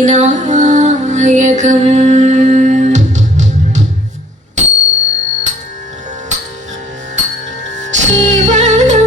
വിനായകം ശിവനം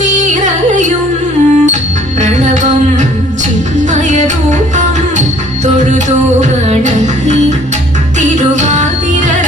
നിറയും പ്രണവം ചിന്മയരൂപം തൊഴുതോ വണങ്ങി തിരുവാതിരരാവിതിൽ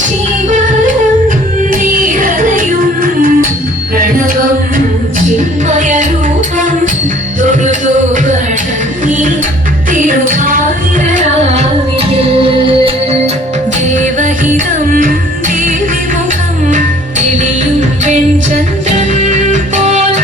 ശിവനം നിറയും പ്രണവം ചിന്മയരൂപം തൊഴുതോ വണങ്ങി തിരുവാതിരരാവിതിൽ ദേവഹിതം ചന്ദ്രൻ പോൽ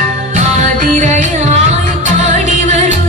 ആതിരയായി പാടി വരൂ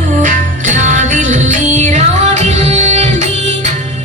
രാവിൽ നീ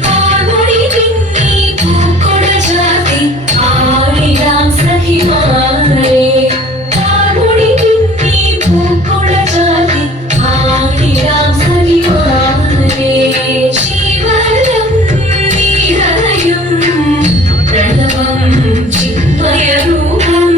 പാമൊഴി പിന്നി പൂക്കൊട ചാത്തി ആടിടാം സഖിമാരെ പാമൊഴി പിന്നി പൂക്കൊട ചാത്തി ആടിടാം സഖിമാരെ ശിവനം നിറയും പ്രണവം ചിന്മയരൂപം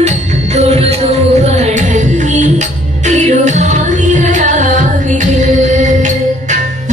തൊഴുതോ വണങ്ങി തിരുവാതിരരാവിതിൽ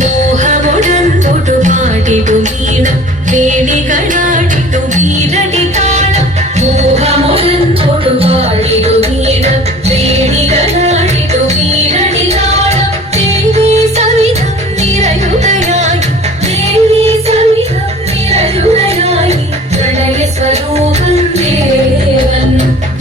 മോഹമുടൻ തൊടുപാടിടും ഈണം വേണികളാടിടും ഈരടി താളം മോഹമുടൻ തൊടുപാടിടും ഈണം വേണികളാടിടും ഈരടി താളം ദേവി സവിധം നിറയുകയായി ദേവി സവിധം നിറയുകയായി പ്രണയ സ്വരൂപം ദേവൻ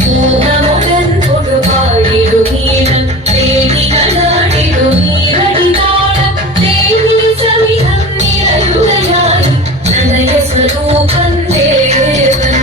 മോഹമുടൻ തൊടുപാടിടും ഈണം വേണികളാടിടും ഈരടി താളം ദേവി സവിധം നിറയുകയായി പ്രണയ സ്വരൂപം ദേവൻ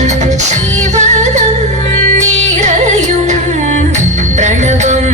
ശിവനം നിറയും പ്രണവം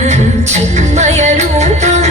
ചിന്മയരൂപം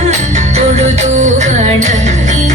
തൊഴുതോ വണങ്ങി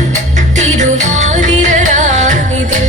തിരുവാതിരരാവിതിൽ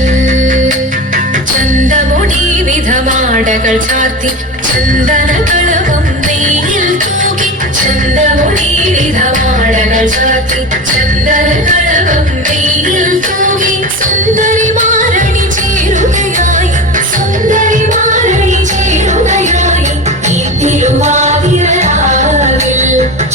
ചന്തമുടി വിധമാടകൾ ചാർത്തി ചന്ദനകളവം നെയ്യിൽ തൂകി ചന്തമുടി വിധമാടകൾ ചാർത്തി ചന്ദനകളവം നെയ്യിൽ തൂകി സുന്ദരിമാരണി ചേരുകയായി സുന്ദരിമാരണി ചേരുകയായി ഈ തിരുവാതിരരാവിൽ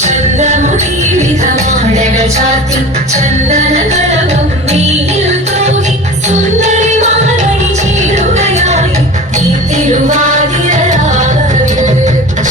ചന്തമുടി വിധമാടകൾ ചാർത്തി ചന്ദനകളവം നെയ്യിൽ തൂകി സുന്ദരിമാരണി ചേരുകയായി ഈ തിരുവാതിരരാവിൽ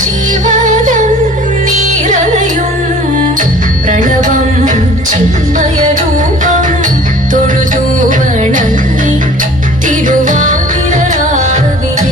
ശിവനം നിറയും പ്രണവം ചിന്മയരൂപം തൊഴുതോ വണങ്ങി തിരുവാതിരരാവിൽ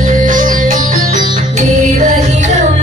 ദേവഹിതം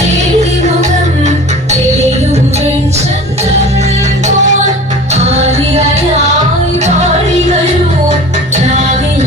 ദേവിമുഖം തെളിയും വെൺചന്ദ്രൻ പോൽ ആതിരയായി പാടി വരൂ രാവിൽ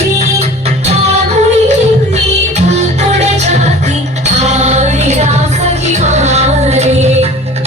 നീ പാമൊഴി പിന്നി പൂക്കൊട ചാത്തി ആടിടാം സഖിമാരെ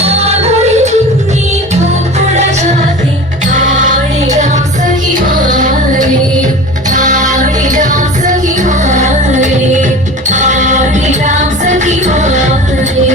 പാമൊഴി പിന്നി പൂക്കൊട ചാത്തി ആടിടാം സഖിമാരെ ആടിടാം സഖിമാരെ ആടിടാം സഖിമാരെ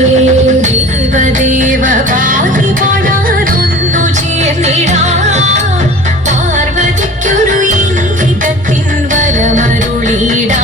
ദേവദേവ പാതി പാടാനൊന്നു ചേർന്നിടാം പാർവതിക്കൊരു ഇംഗിതത്തിൻ വരമരുളിടാൻ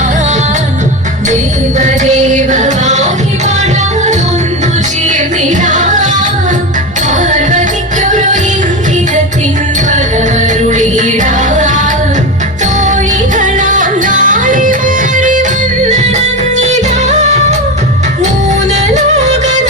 ദേവദേവ പാതി പാടാനൊന്നു ചേർന്നിടാം പാർവതിക്കൊരു ഇംഗിതത്തിൻ വരമരുളിടാൻ തോഴികളാം നാളെ മാറി വന്നണഞ്ഞിടാം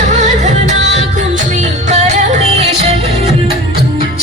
മൂലലോകനാഥനാകും ശ്രീ പരമേശൻ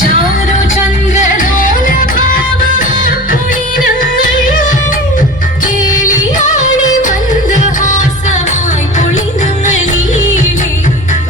ചാരു ചന്ദ്രലോല ഭാവമാക്കുളിനങ്ങൾ കേളിയാടി മന്ദഹാസമായി പൊളിനങ്ങൾ നീളെ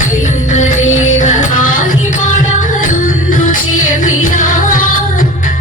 ദേവദേവ ആകി പാടാനൊന്നു ചേർന്നിടാം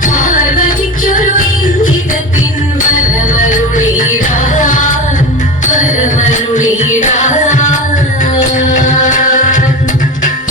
പാർവതിക്കൊരു ഇംഗിതത്തിൻ വരമരുളിടാൻ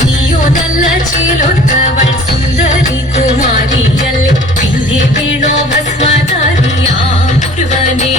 നീയോ നല്ല ചേലൊത്തവൾ സുന്ദരി കുമാരിയല്ലേ പിന്നെ വീണോ ഭസ്മധാരിയാം ഒരുവനെ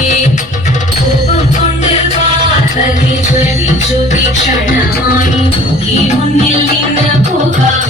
കോപം കൊണ്ട് പാർവതി ജ്വലിച്ചു തീക്ഷണമായി നോക്കി മുന്നിൽ നിന്ന് പോകാം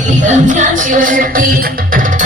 ഞാൻ ശിവശക്തി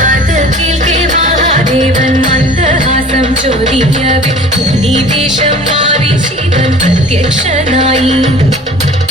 അത് കേൾക്കെ മഹാദേവൻ മന്ദഹാസം ചോദിക്കവേ മുനിവേഷം മാറി ശിവൻ പ്രത്യക്ഷനായി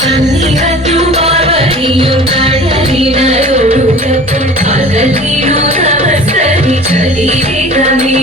കണ്ണിറഞ്ഞു പാർവതിയോ ചൊല്ലും കടലിനൊഴുകപ്പോൾ അകലിനു നമസ്തരി ചലിരമേ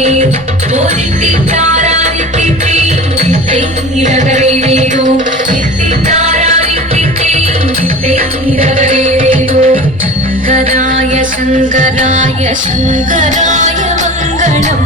ശങ്കരായ ശങ്കരായ മംഗളം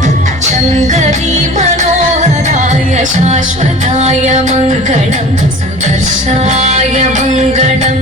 ശങ്കരീ മനോഹരായ ശാശ്വതായ മംഗളം സുദർശായ മംഗളം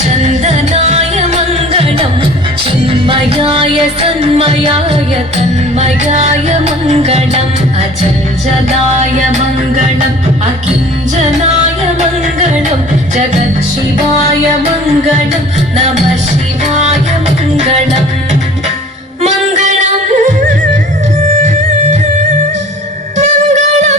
ചന്ദനായ മംഗളം ചിന്മയായ സന്മയായ തന്മയായ മംഗളം അചഞ്ചലായ മംഗളം അകിഞ്ചനായ മംഗളം ജഗത് ശിവായ മംഗളം